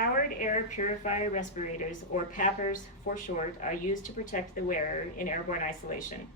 Powered Air-Purifying Respirators, or PAPRs for short, are used to protect the wearer in airborne isolation.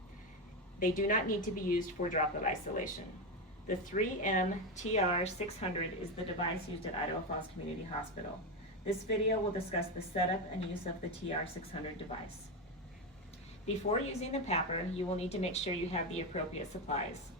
They do not need to be used for droplet isolation. The 3M TR-600 is the device used at Idaho Falls Community Hospital. This video will discuss the setup and use of the TR-600 device. Before using the PAPR, you will need to make sure you have the appropriate supplies.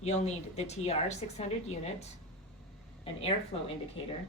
You'll need the TR-600 unit, an airflow indicator,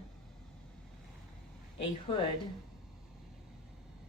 a hood,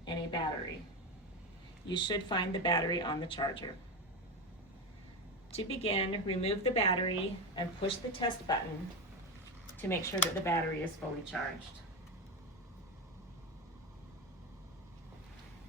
and a battery. You should find the battery on the charger. To begin, remove the battery and push the test button to make sure that the battery is fully charged.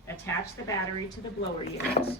Attach the battery to the blower unit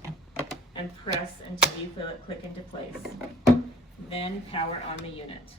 and press until you feel it click into place. Then power on the unit.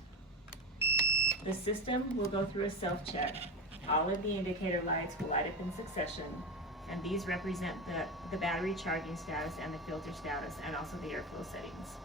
The system will go through a self-check. All of the indicator lights will light up in succession, and these represent the battery charging status and the filter status, and also the airflow settings.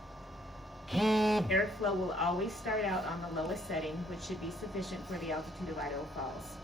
Airflow will always start out on the lowest setting, which should be sufficient for the altitude of Idaho Falls.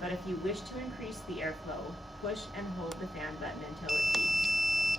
But if you wish to increase the airflow, push and hold the fan button until it beeps.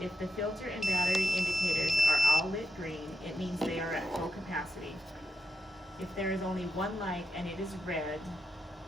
If the filter and battery indicators are all lit green, it means they are at full capacity. If there is only one light and it is red,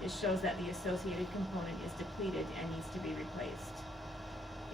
it shows that the associated component is depleted and needs to be replaced.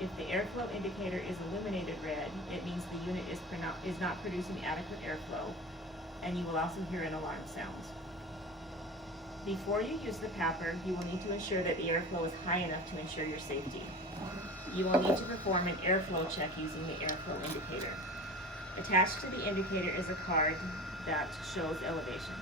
If the airflow indicator is illuminated red, it means the unit is not producing adequate airflow, and you will also hear an alarm sound. Before you use the PAPR, you will need to ensure that the airflow is high enough to ensure your safety. You will need to perform an airflow check using the airflow indicator. Attached to the indicator is a card that shows elevation.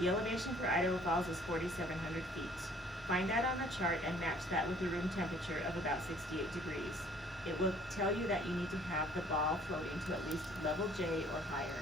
The elevation for Idaho Falls is 4,700 feet. Find that on the chart and match that with the room temperature of about 68 degrees. It will tell you that you need to have the ball floating to at least level J or higher.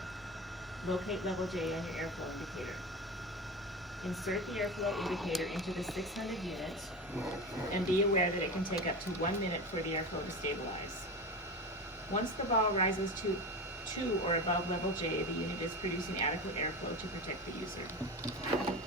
Locate level J on your airflow indicator. Insert the airflow indicator into the 600 unit and be aware that it can take up to 1 minute for the airflow to stabilize. Once the ball rises to or above level J, the unit is producing adequate airflow to protect the user.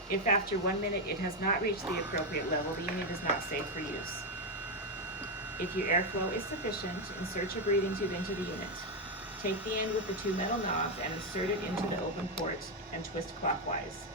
If after 1 minute it has not reached the appropriate level, the unit is not safe for use. If your airflow is sufficient, insert your breathing tube into the unit. Take the end with the two metal knobs and insert it into the open port and twist clockwise.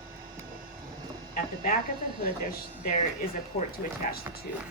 At the back of the hood, there is a port to attach the tube.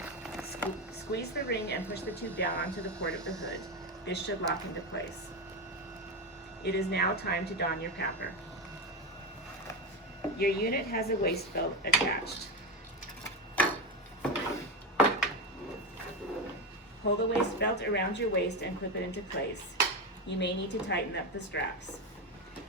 Squeeze the ring and push the tube down onto the port of the hood. This should lock into place. It is now time to don your PAPR. Your unit has a waist belt attached. Pull the waist belt around your waist and clip it into place. You may need to tighten up the straps.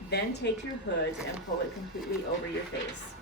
Then take your hood and pull it completely over your face.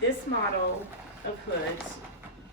This model of hoods,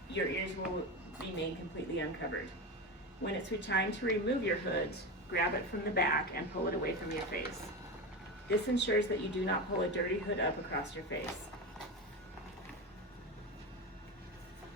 your ears will remain completely uncovered. When it's time to remove your hood, grab it from the back and pull it away from your face. This ensures that you do not pull a dirty hood up across your face.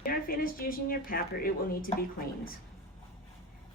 When you are finished using your PAPR, it will need to be cleaned.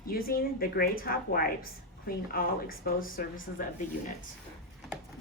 Using the gray top wipes, clean all exposed surfaces of the unit.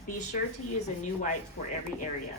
Be sure to use a new wipe for every area.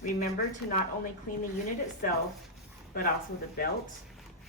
Remember to not only clean the unit itself, but also the belt,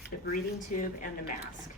the breathing tube, and the mask.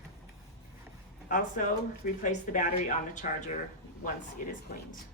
Also, replace the battery on the charger once it is cleaned.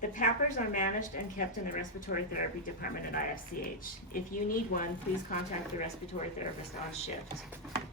The PAPRs are managed and kept in the respiratory therapy department at IFCH. If you need one, please contact the respiratory therapist on shift.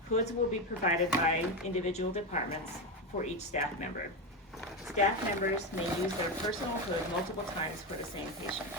Hoods will be provided by individual departments for each staff member. Staff members may use their personal hood multiple times for the same patient.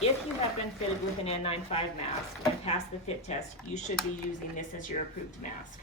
If you have been fitted with an N95 mask and passed the fit test, you should be using this as your approved mask.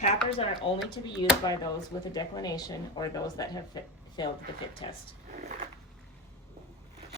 PAPRs are only to be used by those with a declination or those that have failed the fit test.